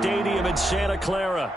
Stadium in Santa Clara.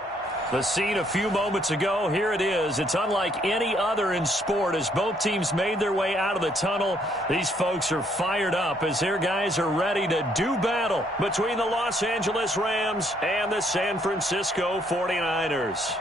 The scene a few moments ago, here it is. It's unlike any other in sport as both teams made their way out of the tunnel. These folks are fired up as their guys are ready to do battle between the Los Angeles Rams and the San Francisco 49ers.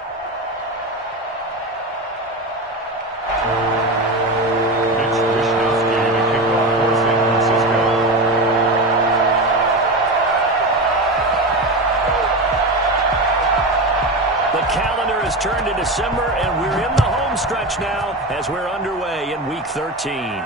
Turned to December, and we're in the home stretch now as we're underway in Week 13.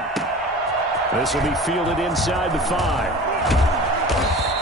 This will be fielded inside the 5.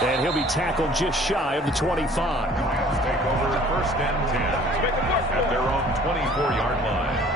And he'll be tackled just shy of the 25. Lions take over 1st and 10 at their own 24-yard line.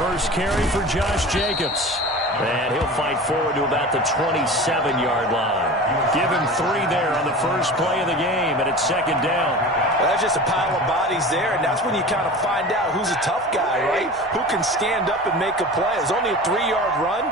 First carry for Josh Jacobs. And he'll fight forward to about the 27-yard line. Give him 3 there on the first play of the game, and it's 2nd down. Well, that's just a pile of bodies there, and that's when you kind of find out who's a tough guy, right? Who can stand up and make a play. It's only a 3-yard run,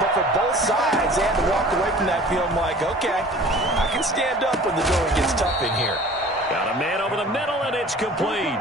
but for both sides, they had to walk away from that feeling like, okay, I can stand up when the going gets tough in here. Got a man over the middle, and it's complete.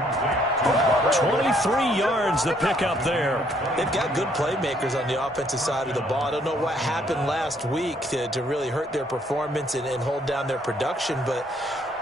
23 yards the pickup there. They've got good playmakers on the offensive side of the ball. I don't know what happened last week to really hurt their performance and hold down their production, but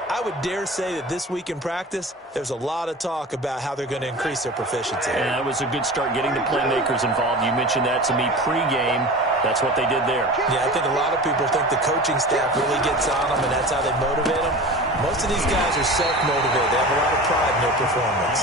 I would dare say that this week in practice, there's a lot of talk about how they're going to increase their proficiency. Yeah, it was a good start getting the playmakers involved. You mentioned that to me pregame. That's what they did there. Yeah, I think a lot of people think the coaching staff really gets on them, and that's how they motivate them. Most of these guys are self-motivated. They have a lot of pride in their performance.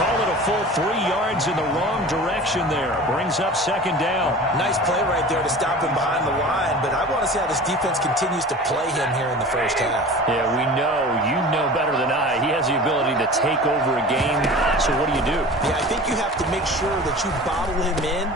Call it a full 3 yards in the wrong direction there. Brings up 2nd down. Nice play right there to stop him behind the line, but I want to see how this defense continues to play him here in the first half. Yeah, we know. You know better than I. He has the ability to take over a game. So what do you do? Yeah, I think you have to make sure that you bottle him in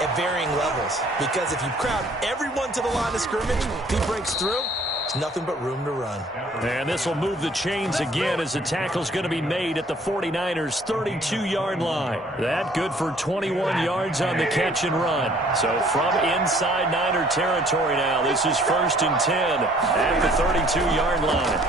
at varying levels, because if you crowd everyone to the line of scrimmage, if he breaks through, it's nothing but room to run. And this will move the chains again as the tackle's going to be made at the 49ers' 32-yard line. That good for 21 yards on the catch and run. So from inside Niner territory now, this is 1st and 10 at the 32-yard line.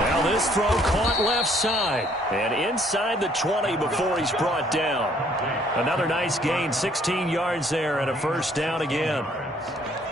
Now this throw caught left side and inside the 20 before he's brought down. Another nice gain, 16 yards there and a 1st down again.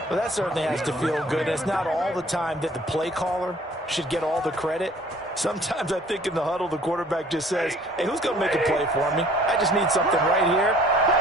Well, that certainly has to feel good. It's not all the time that the play caller should get all the credit. Sometimes I think in the huddle, the quarterback just says, hey, who's going to make a play for me? I just need something right here.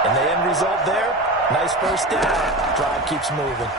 And the end result there, nice 1st down. Drive keeps moving.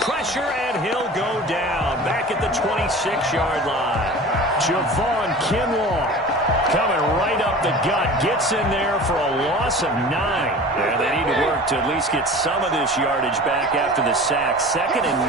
Pressure, and he'll go down back at the 26-yard line. Javon Kinlaw coming right up the gut, gets in there for a loss of 9. And they need to work to at least get some of this yardage back after the sack. 2nd and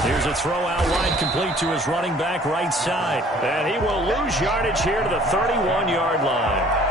19. Here's a throw out wide, complete to his running back right side. And he will lose yardage here to the 31-yard line.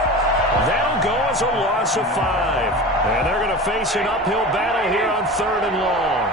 That'll go as a loss of 5. And they're going to face an uphill battle here on 3rd and long.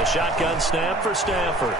A shotgun snap for Stafford.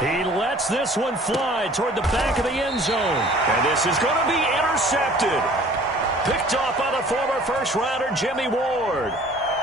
He lets this one fly toward the back of the end zone. And this is going to be intercepted. Picked off by the former first-rounder Jimmy Ward.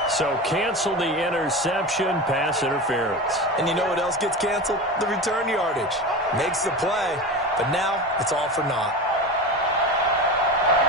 So cancel the interception, pass interference. And you know what else gets canceled? The return yardage. Makes the play, but now it's all for naught.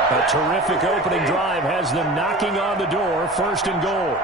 A terrific opening drive has them knocking on the door, 1st and goal.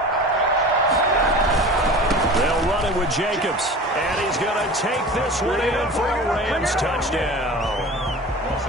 They'll run it with Jacobs, and he's going to take this one in for a Rams touchdown.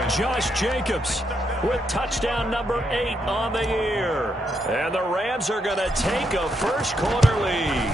Josh Jacobs with touchdown number 8 on the year. And the Rams are going to take a first-quarter lead.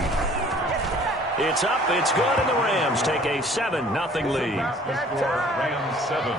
It's up, it's good, and the Rams take a 7-0 lead. Rams 7,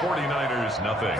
49ers nothing.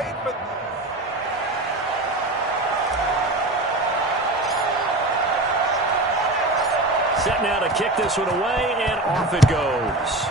Set now to kick this one away, and off it goes.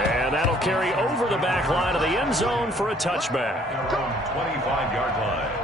And that'll carry over the back line of the end zone for a touchback. 25-yard line.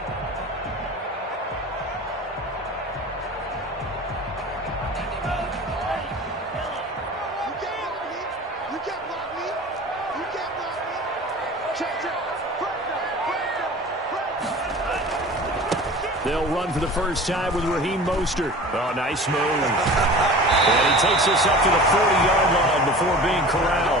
They'll run for the first time with Raheem Mostert. Oh, nice move. And he takes us up to the 40-yard line before being corralled.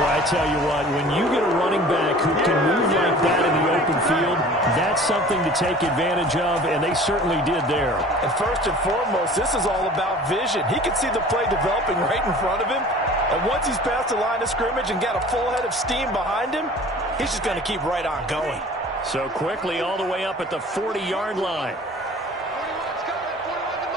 Well, I tell you what, when you get a running back who can move like that in the open field, that's something to take advantage of, and they certainly did there. And first and foremost, this is all about vision. He can see the play developing right in front of him, and once he's past the line of scrimmage and got a full head of steam behind him, he's just going to keep right on going. So quickly all the way up at the 40-yard line.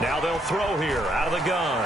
Now they'll throw here out of the gun.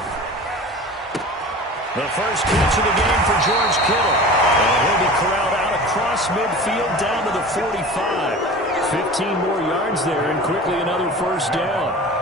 The first catch of the game for George Kittle. And he'll be corralled out across midfield down to the 45. 15 more yards there and quickly another first down.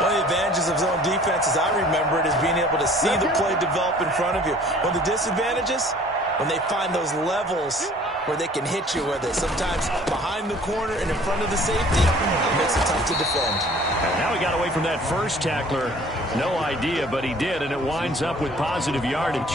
One of the advantages of zone defense, as I remember it, is being able to see the play develop in front of you. One of the disadvantages, when they find those levels where they can hit you with it. Sometimes behind the corner and in front of the safety, it makes it tough to defend. And now he got away from that first tackler. No idea, but he did, and it winds up with positive yardage.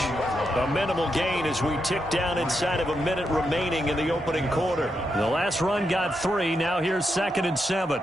A minimal gain as we tick down inside of a minute remaining in the opening quarter. The last run got 3. Now here's 2nd and 7.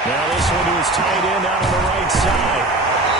Now this one to his tight end out on the right side.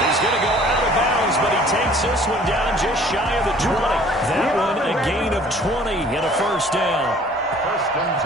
He's going to go out of bounds, but he takes this one down just shy of the 20. That one a gain of 20 and a first down.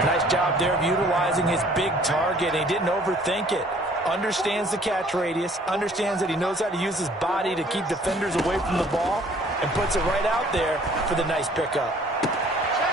Nice job there of utilizing his big target. He didn't overthink it. Understands the catch radius, understands that he knows how to use his body to keep defenders away from the ball, and puts it right out there for the nice pickup.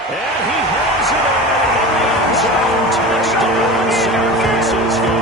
And he has it in the end zone. Touchdown, San Francisco.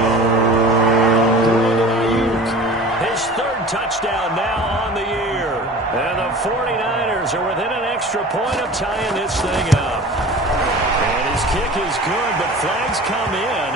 His 3rd touchdown now on the year. And the 49ers are within an extra point of tying this thing up. And his kick is good, but flags come in.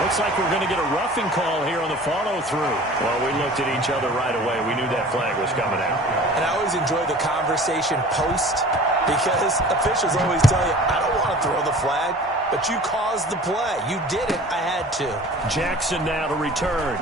Looks like we're going to get a roughing call here on the follow-through. Well, we looked at each other right away. We knew that flag was coming out. And I always enjoy the conversation post, because officials always tell you, I don't want to throw the flag, but you caused the play. You did it. I had to. Jackson now to return.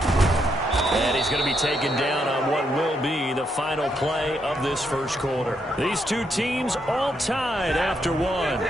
And he's going to be taken down on what will be the final play of this first quarter. These two teams all tied after one.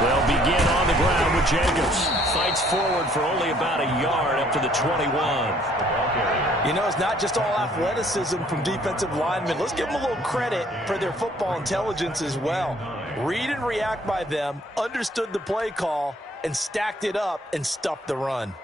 They'll begin on the ground with Jacobs. Fights forward for only about a yard up to the 21. You know, it's not just all athleticism from defensive linemen. Let's give them a little credit for their football intelligence as well. Read and react by them, understood the play call, and stacked it up and stuffed the run.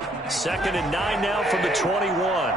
2nd and 9 now from the 21.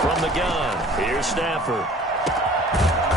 From the gun, here's Stafford.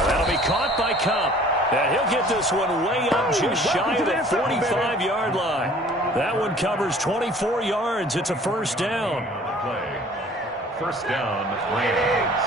That'll be caught by Cup. And he'll get this one way up just shy of the 45-yard line. That one covers 24 yards. It's a first down. First down, Rams.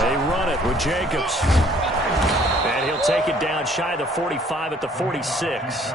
They run it with Jacobs. And he'll take it down shy of the 45 at the 46.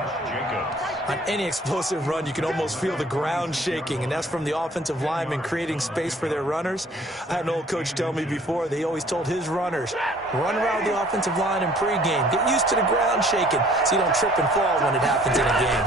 On any explosive run, you can almost feel the ground shaking, and that's from the offensive linemen creating space for their runners. I had an old coach tell me before, they always told his runners, run around the offensive line in pregame. Get used to the ground shaking so you don't trip and fall when it happens in a game.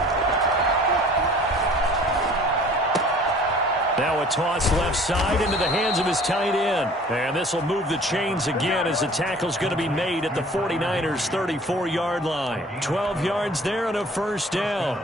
Now a toss left side into the hands of his tight end. And this will move the chains again as the tackle's going to be made at the 49ers' 34-yard line. 12 yards there and a first down.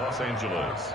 Los Angeles.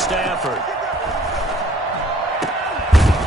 Stafford.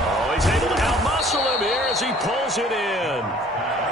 Oh, he's able to outmuscle whistle him here as he pulls it in.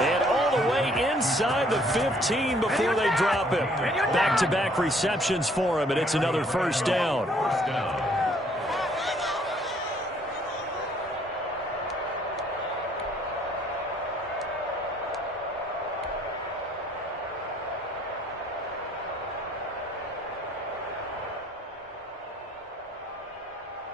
And all the way inside the 15 before they drop him. Back-to-back receptions for him, and it's another first down.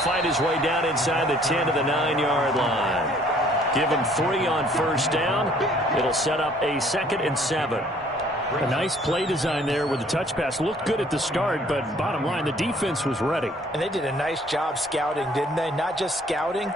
Find his way down inside the 10 to the 9-yard line. Give him 3 on first down. It'll set up a 2nd and 7. A nice play design there with the touch pass. Looked good at the start, but bottom line, the defense was ready. And they did a nice job scouting, didn't they? Not just scouting,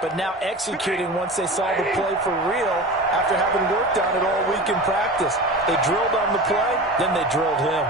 but now executing once they saw the play for real after having worked on it all week in practice. They drilled on the play, then they drilled him.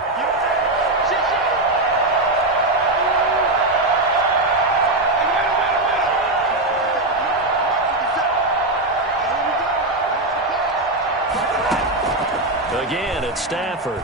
Again, it's Stafford.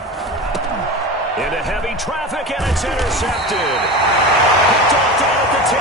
Into heavy traffic, and it's intercepted. Picked off down at the 10.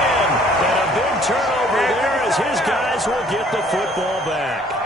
And a big turnover there as his guys will get the football back.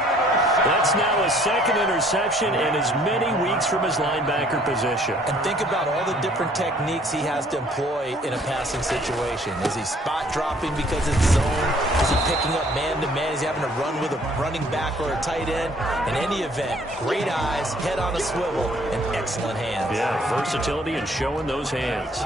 That's now his 2nd interception in as many weeks from his linebacker position. And think about all the different techniques he has to employ in a passing situation. Is he spot dropping because it's zone? Is he picking up man-to-man? Is he having to run with a running back or a tight end? In any event, great eyes, head on a swivel, and excellent hands. Yeah, versatility and showing those hands.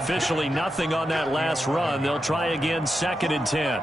Officially nothing on that last run. They'll try again, 2nd and 10.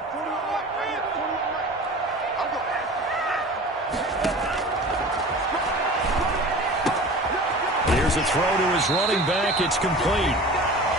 Here's a throw to his running back. It's complete.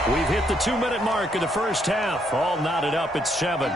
We've hit the 2-minute mark of the first half. All knotted up at 7.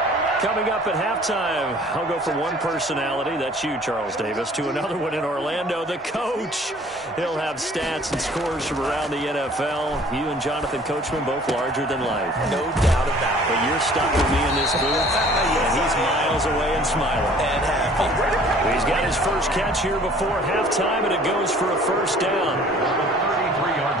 Coming up at halftime, I'll go from one personality, that's you, Charles Davis, to another one in Orlando, the coach. He'll have stats and scores from around the NFL. You and Jonathan Coachman both larger than life. No doubt about it. But you're stuck with me in this booth, and he's miles away and smiling. And happy. He's got his first catch here before halftime, and it goes for a first down. 33-yard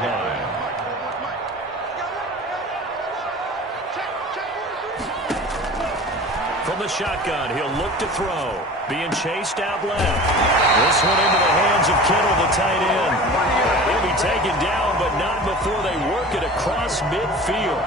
line. From the shotgun, he'll look to throw. Being chased out left. This one into the hands of Kittle, the tight end. He'll be taken down, but not before they work it across midfield.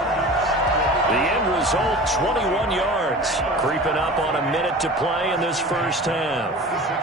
The end result, 21 yards. Creeping up on a minute to play in this first half.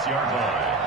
6-yard line.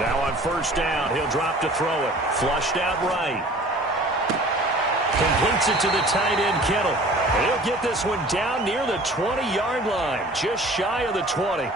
Now on first down, he'll drop to throw it. Flushed out right. Completes it to the tight end, Kittle. And he'll get this one down near the 20-yard line, just shy of the 20.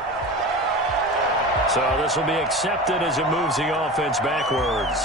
So this will be accepted as it moves the offense backwards.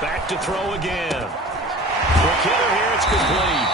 Back to throw again. For Kittle here, it's complete.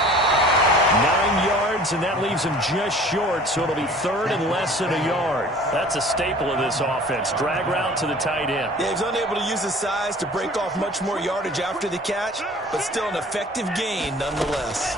9 yards, and that leaves him just short, so it'll be 3rd and less than a yard. That's a staple of this offense. Drag route to the tight end. Yeah, he's unable to use his size to break off much more yardage after the catch, but still an effective gain nonetheless.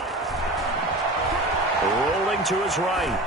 Rolling to his right.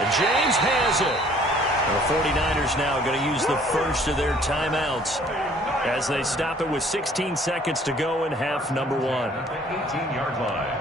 And James has it. The 49ers now going to use the first of their timeouts as they stop it with 16 seconds to go in half number 1. 18-yard line.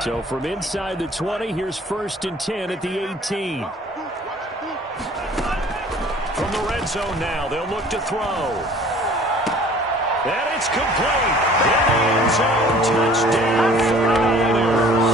So from inside the 20, here's 1st and 10 at the 18. From the red zone now, they'll look to throw. And it's complete. In the end zone, touchdown 49ers.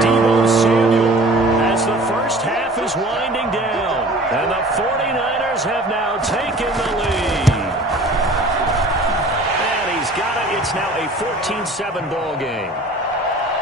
Deebo Samuel as the first half is winding down. And the 49ers have now taken the lead. And he's got it. It's now a 14-7 ball game.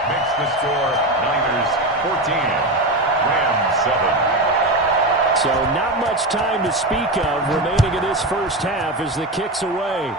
Makes the score Niners 14, Rams 7. So not much time to speak of remaining in this first half as the kick's away.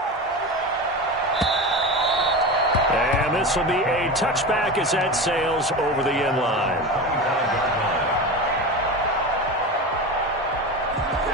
And this will be a touchback as that sails over the end line.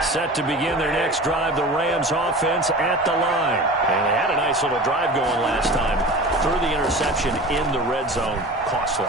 Set to begin their next drive, the Rams offense at the line. And they had a nice little drive going last time. Threw the interception in the red zone. Costly.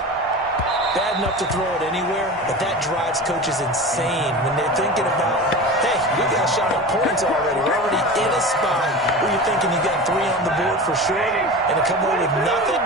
Bad enough to throw it anywhere, but that drives coaches insane when they're thinking about, hey, we got a shot at points already. We're already in a spot where you're thinking you got 3 on the board for sure, and to come away with nothing,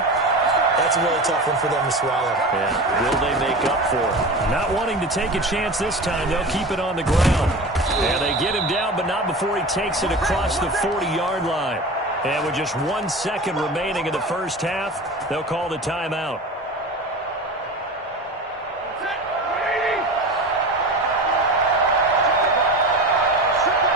that's a really tough one for them to swallow. Yeah, will they make up for it? Not wanting to take a chance this time, they'll keep it on the ground. And they get him down, but not before he takes it across the 40-yard line. And with just 1 second remaining in the first half, they'll call the timeout.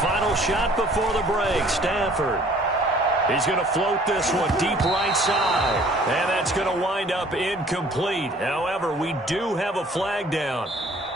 Final shot before the break. Stafford. He's going to float this one deep right side. And that's going to wind up incomplete. However, we do have a flag down.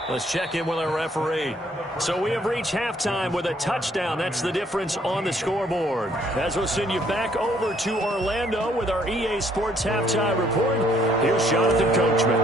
Let's check in with our referee. So we have reached halftime with a touchdown. That's the difference on the scoreboard. As we'll send you back over to Orlando with our EA Sports Halftime Report, here's Jonathan Coachman.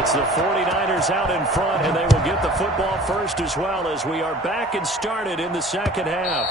It's the 49ers out in front, and they will get the football first as well as we are back and started in the second half.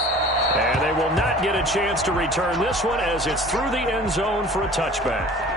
And they will not get a chance to return this one as it's through the end zone for a touchback.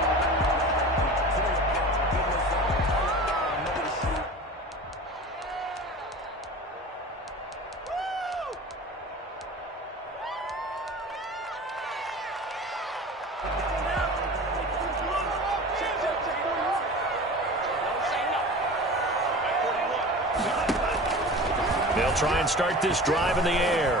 They'll try and start this drive in the air.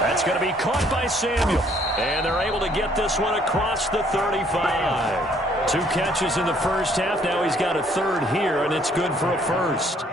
That's going to be caught by Samuel. And they're able to get this one across the 35. 2 catches in the first half. Now he's got a third here, and it's good for a first.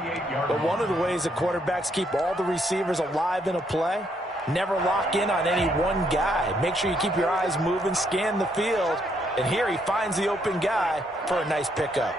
But one of the ways the quarterbacks keep all the receivers alive in a play, never lock in on any one guy. Make sure you keep your eyes moving, scan the field. And here he finds the open guy for a nice pickup.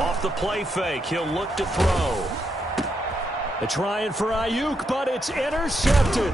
Off the play fake, he'll look to throw. They're trying for Ayuk, but it's intercepted.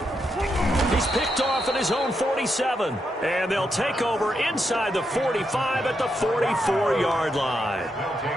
He's picked off at his own 47. And they'll take over inside the 45 at the 44-yard line.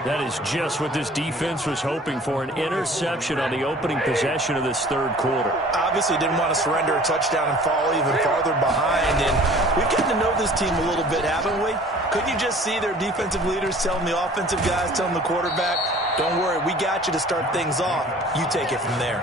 That is just what this defense was hoping for, an interception on the opening possession of this third quarter. Obviously didn't want to surrender a touchdown and fall even farther behind. And we've gotten to know this team a little bit, haven't we? Couldn't you just see their defensive leaders telling the offensive guys, telling the quarterback, don't worry, we got you to start things off. You take it from there.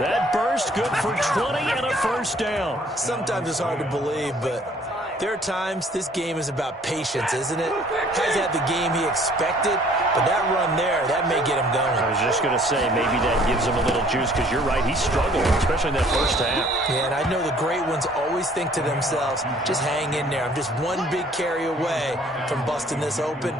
That burst good for 20 and a first down. Sometimes it's hard to believe, but there are times this game is about patience, isn't it? Has had the game he expected, but that run there, that may get him going. I was just going to say, maybe that gives him a little juice because you're right, he's struggling, especially in that first half. Yeah, and I know the great ones always think to themselves, just hang in there. I'm just one big carry away from busting this open.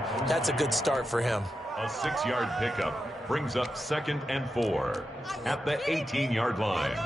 That's a good start for him. A 6-yard pickup brings up 2nd and 4 at the 18-yard line.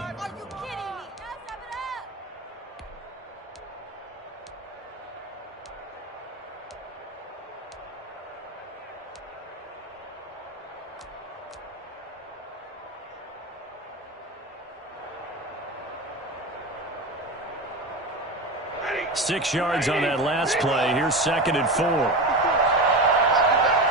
Are you kidding me? Now step it up. 6 yards on that last play. Here's 2nd and 4.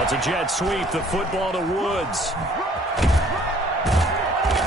That's a jet sweep. The football to Woods.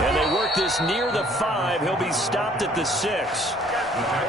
And they work this near the 5. He'll be stopped at the 6.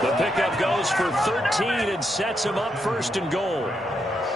The pickup goes for 13 and sets him up 1st and goal.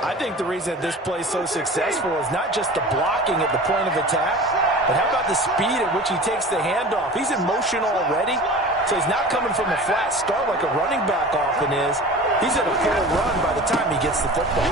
I think the reason that this play is so successful is not just the blocking at the point of attack, but how about the speed at which he takes the handoff? He's in motion already, so he's not coming from a flat start like a running back often is. He's at a full run by the time he gets the football.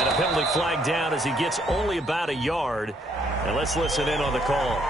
And a penalty flag down as he gets only about a yard. And let's listen in on the call.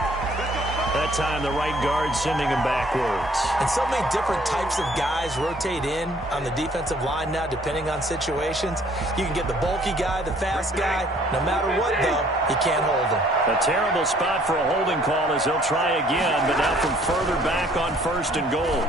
That time the right guard sending him backwards. And so many different types of guys rotate in on the defensive line now, depending on situations. You can get the bulky guy, the fast guy. No matter what, though, he can't hold him. A terrible spot for a holding call as he'll try again, but now from further back on 1st and goal.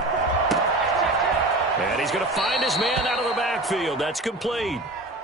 And he's going to find his man out of the backfield. That's complete.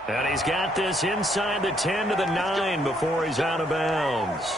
And he's got this inside the 10 to the 9 before he's out of bounds.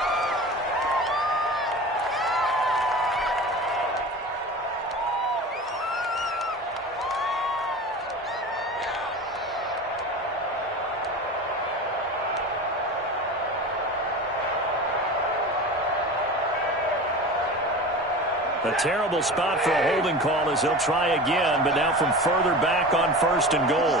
A terrible spot for a holding call as he'll try again, but now from further back on 1st and goal.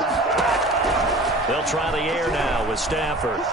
They'll try the air now with Stafford.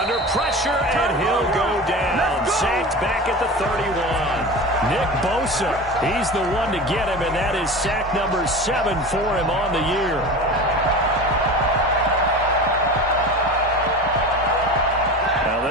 Under pressure, and he'll go down. Sacked back at the 31. Nick Bosa, he's the one to get him, and that is sack number 7 for him on the year.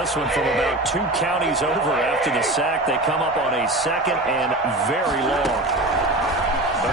This one from about 2 counties over after the sack. They come up on a 2nd and very long.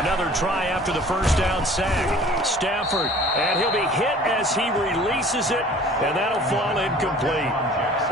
Another try after the first down sack. Stafford, and he'll be hit as he releases it, and that'll fall incomplete.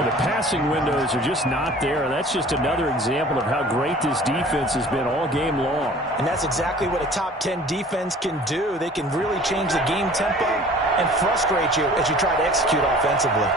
The passing windows are just not there, and that's just another example of how great this defense has been all game long. And that's exactly what a top 10 defense can do. They can really change the game tempo and frustrate you as you try to execute offensively.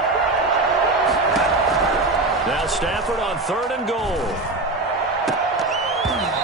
Now Stafford on 3rd and goal.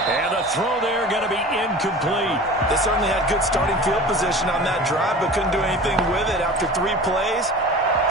And the throw there going to be incomplete. They certainly had good starting field position on that drive, but couldn't do anything with it after 3 plays.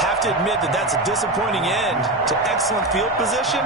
Have to admit that that's a disappointing end to excellent field position.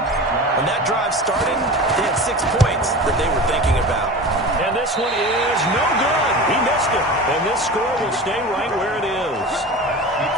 When that drive started, they had 6 points that they were thinking about. And this one is no good. He missed it. And this score will stay right where it is.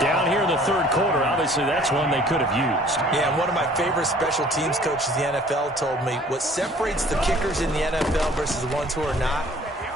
Down here in the 3rd quarter, obviously that's one they could have used. Yeah, and one of my favorite special teams coaches in the NFL told me what separates the kickers in the NFL versus the ones who are not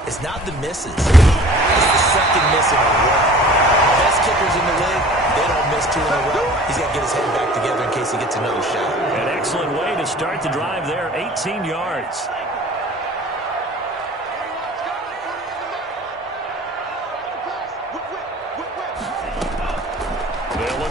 is not the misses. It's the second miss in a row. The best kickers in the league, they don't miss 2 in a row. He's got to get his head back together in case he gets another shot. An excellent way to start the drive there, 18 yards.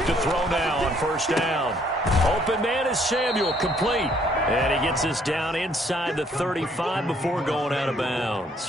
To throw now on 1st down. Open man is Samuel, complete. And he gets us down inside the 35 before going out of bounds.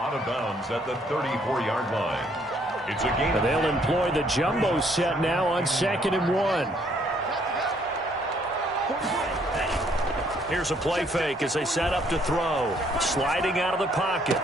Out of bounds at the 34-yard line. It's a gain. They'll employ the jumbo set now on 2nd and 1. Here's a play fake as they set up to throw. Sliding out of the pocket.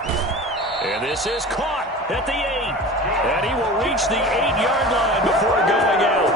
And this is caught at the 8. And he will reach the 8-yard line before going out.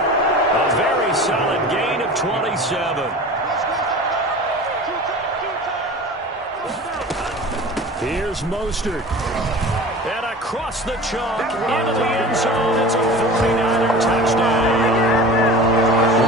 A very solid gain of 27. Here's Mostert. And across the chalk into the end zone. It's a 49er touchdown.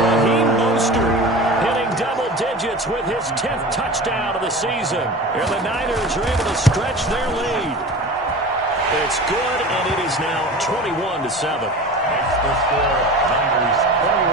Raheem Mostert hitting double digits with his 10th touchdown of the season. And the Niners are able to stretch their lead. It's good, and it is now 21-7. Makes the score Niners 21,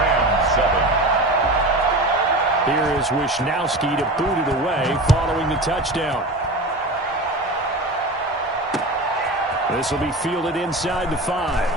Rams 7. Here is Wisnowski to boot it away following the touchdown. This will be fielded inside the 5.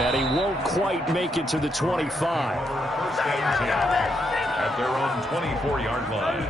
And he won't quite make it to the 25. First and 10 at their own 24-yard line.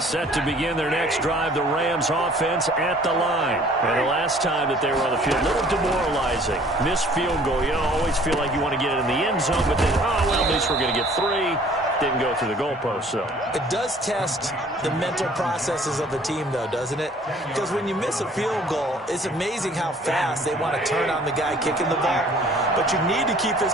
Set to begin their next drive, the Rams offense at the line. And the last time that they were on the field, a little demoralizing. Missed field goal. You always feel like you want to get it in the end zone, but then, oh, well, at least we're going to get 3. Didn't go through the goalpost, so. It does test the mental processes of the team, though, doesn't it? Because when you miss a field goal, it's amazing how fast they want to turn on the guy kicking the ball. But you need to keep his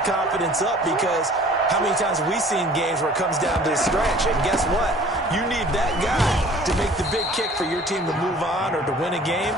confidence up because how many times have we seen games where it comes down to the stretch? And guess what? You need that guy to make the big kick for your team to move on or to win a game.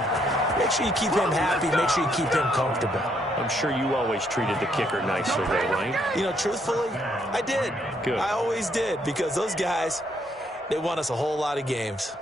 Make sure you keep him happy. Make sure you keep him comfortable. I'm sure you always treated the kicker nicely, though, right? You know, truthfully, I did. Good. I always did because those guys, they won us a whole lot of games.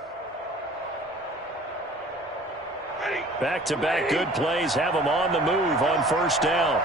Back-to-back good plays have them on the move on 1st down.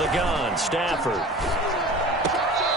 the gun, Stafford.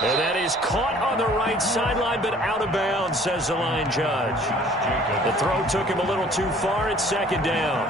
And that is caught on the right sideline, but out of bounds, says the line judge. The throw took him a little too far. It's second down.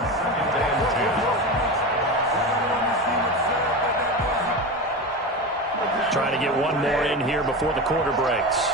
Trying to get one more in here before the quarter breaks.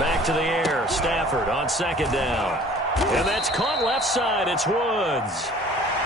Back to the air. Stafford on second down. And that's caught left side. It's Woods.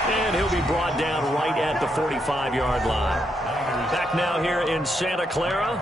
And he'll be brought down right at the 45-yard line. Back now here in Santa Clara.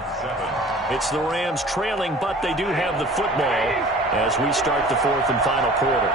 It's the Rams trailing, but they do have the football as we start the fourth and final quarter.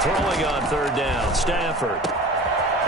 Throwing on third down, Stafford.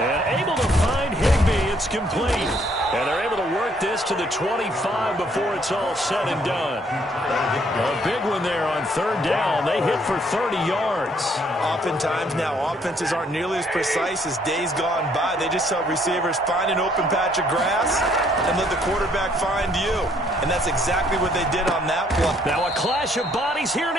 And able to find Higbee. It's complete. And they're able to work this to the 25 before it's all said and done. A big one there on third down. They hit for 30 yards. Oftentimes now, offenses aren't nearly as precise as days gone by. They just tell receivers, find an open patch of grass and let the quarterback find you. And that's exactly what they did on that play. Now a clash of bodies here, and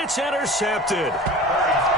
it's intercepted.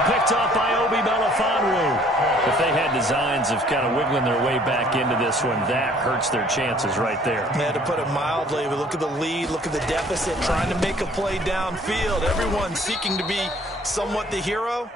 Picked off by Obi Melifonwu. If they had designs of kind of wiggling their way back into this one, that hurts their chances right there. Yeah, to put it mildly, but look at the lead, look at the deficit, trying to make a play downfield. Everyone seeking to be somewhat the hero.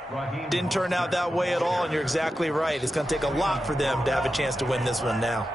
Didn't turn out that way at all, and you're exactly right. It's going to take a lot for them to have a chance to win this one now.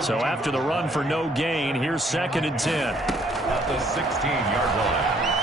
So after the run for no gain, here's second and 10. At the 16-yard line.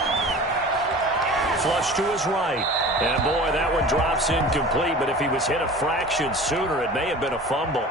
Flush to his right. And, boy, that one drops incomplete. But if he was hit a fraction sooner, it may have been a fumble.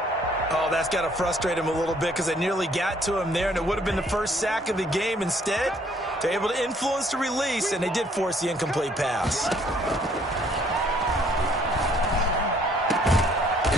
Oh, that's got to frustrate him a little bit because they nearly got to him there, and it would have been the first sack of the game. Instead, they're able to influence the release, and they did force the incomplete pass.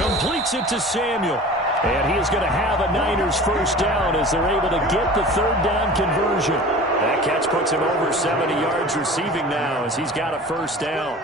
Completes it to Samuel. And he is going to have a Niners first down as they're able to get the third down conversion. That catch puts him over 70 yards receiving now as he's got a first down.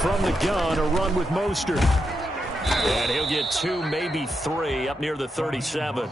From the gun, a run with Mostert. And he'll get 2, maybe 3 up near the 37.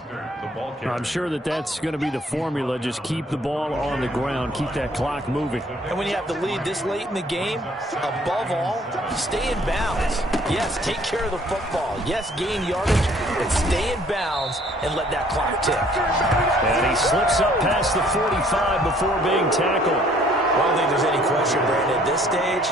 I'm sure that that's going to be the formula. Just keep the ball on the ground. Keep that clock moving. And when you have the lead this late in the game, above all, stay in bounds. Yes, take care of the football. Yes, gain yardage, but stay in bounds and let that clock tick. And he slips up past the 45 before being tackled. I don't think there's any question, Brandon, at this stage.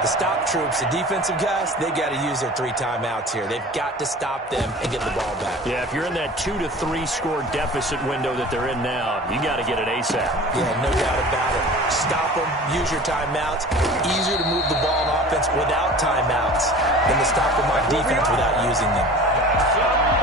The stop troops, the defensive guys, they got to use their 3 timeouts here. They've got to stop them and get the ball back. Yeah, if you're in that 2 to 3 score deficit window that they're in now, you got to get it ASAP. Yeah, no doubt about it. Stop them, use your timeouts. Easier to move the ball on offense without timeouts than to stop them on defense without using them.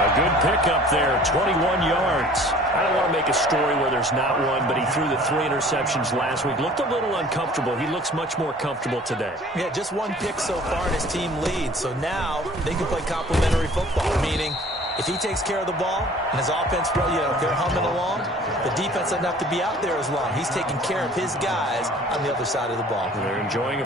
A good pickup there, 21 yards. I don't want to make a story where there's not one, but he threw the 3 interceptions last week. Looked a little uncomfortable. He looks much more comfortable today. Yeah, just 1 pick so far and his team leads. So now they can play complementary football, meaning if he takes care of the ball and his offense, they're humming along, the defense doesn't have to be out there as long. He's taking care of his guys on the other side of the ball. They're enjoying a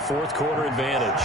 fourth quarter advantage.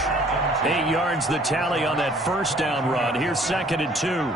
8 yards the tally on that first down run. Here's second and 2.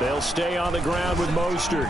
They'll stay on the ground with Mostert.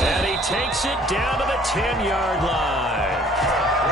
And he takes it down to the 10-yard line.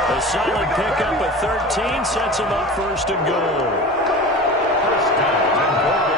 A solid pickup of 13 sets him up first and goal. First down and goal to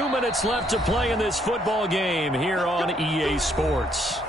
go. Two minutes left to play in this football game here on EA Sports.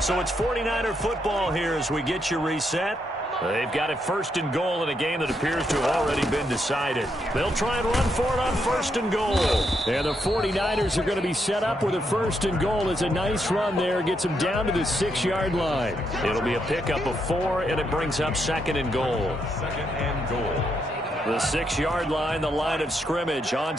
So it's 49er football here as we get you reset. They've got it first and goal in a game that appears to have already been decided. They'll try and run for it on first and goal. And the 49ers are going to be set up with a first and goal. It's a nice run there. Gets them down to the 6-yard line. It'll be a pickup of 4, and it brings up second and goal. Second and goal. The 6-yard line, the line of scrimmage on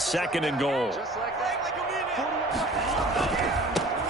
second and goal.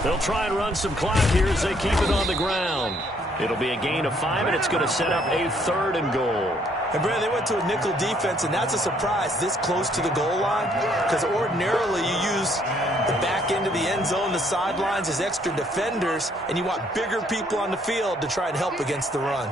They'll try and run some clock here as they keep it on the ground. It'll be a gain of 5, and it's going to set up a third and goal. And, Brad, they went to a nickel defense, and that's a surprise this close to the goal line because ordinarily you use the back end of the end zone, the sidelines as extra defenders, and you want bigger people on the field to try and help against the run.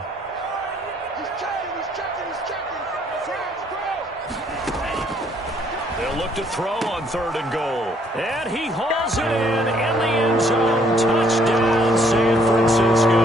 They'll look to throw on 3rd and goal. And he hauls it in the end zone. Touchdown, San Francisco.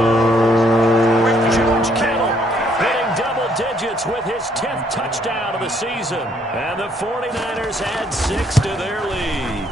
George Kittle hitting double digits with his 10th touchdown of the season. And the 49ers add 6 to their lead.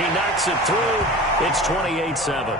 He knocks it through. It's 28-7.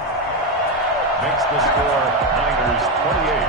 Makes the score Niners 28,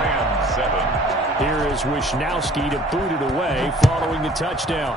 Rams 7. Here is Wishnowski to boot it away following the touchdown.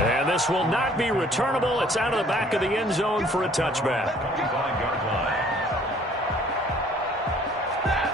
And this will not be returnable. It's out of the back of the end zone for a touchback. 25-yard line.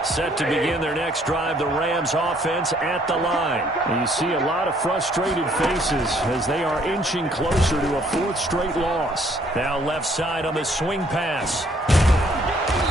Set to begin their next drive, the Rams offense at the line. And you see a lot of frustrated faces as they are inching closer to a 4th straight loss. Now left side on the swing pass.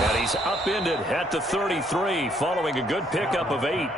And he's upended at the 33 following a good pickup of 8.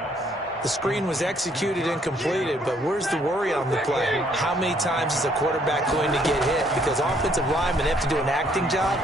The screen was executed and completed, but where's the worry on the play? How many times is a quarterback going to get hit? Because offensive linemen have to do an acting job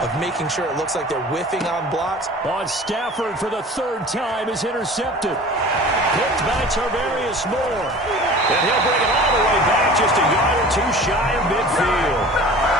of making sure it looks like they're whiffing on blocks. On Stafford for the 3rd time is intercepted. Picked by Tarvarius Moore. And he'll bring it all the way back just a yard or 2 shy of midfield.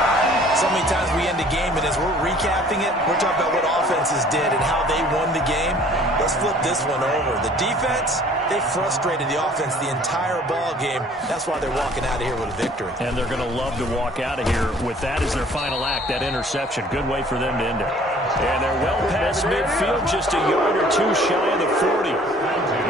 So many times we end a game, and as we're recapping it, we're talking about what offenses did and how they won the game. Let's flip this one over. The defense, they frustrated the offense the entire ball game. That's why they're walking out of here with a victory. And they're going to love to walk out of here with that as their final act, that interception. Good way for them to end it. And they're well past midfield, just a yard or 2 shy of the 40.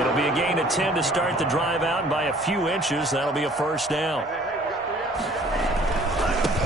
It'll be a gain of 10 to start the drive out, and by a few inches, that'll be a 1st down.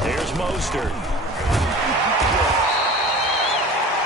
Here's Mostert.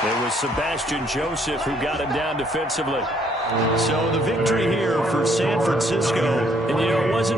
It was Sebastian Joseph who got him down defensively. So the victory here for San Francisco. And, you know, it wasn't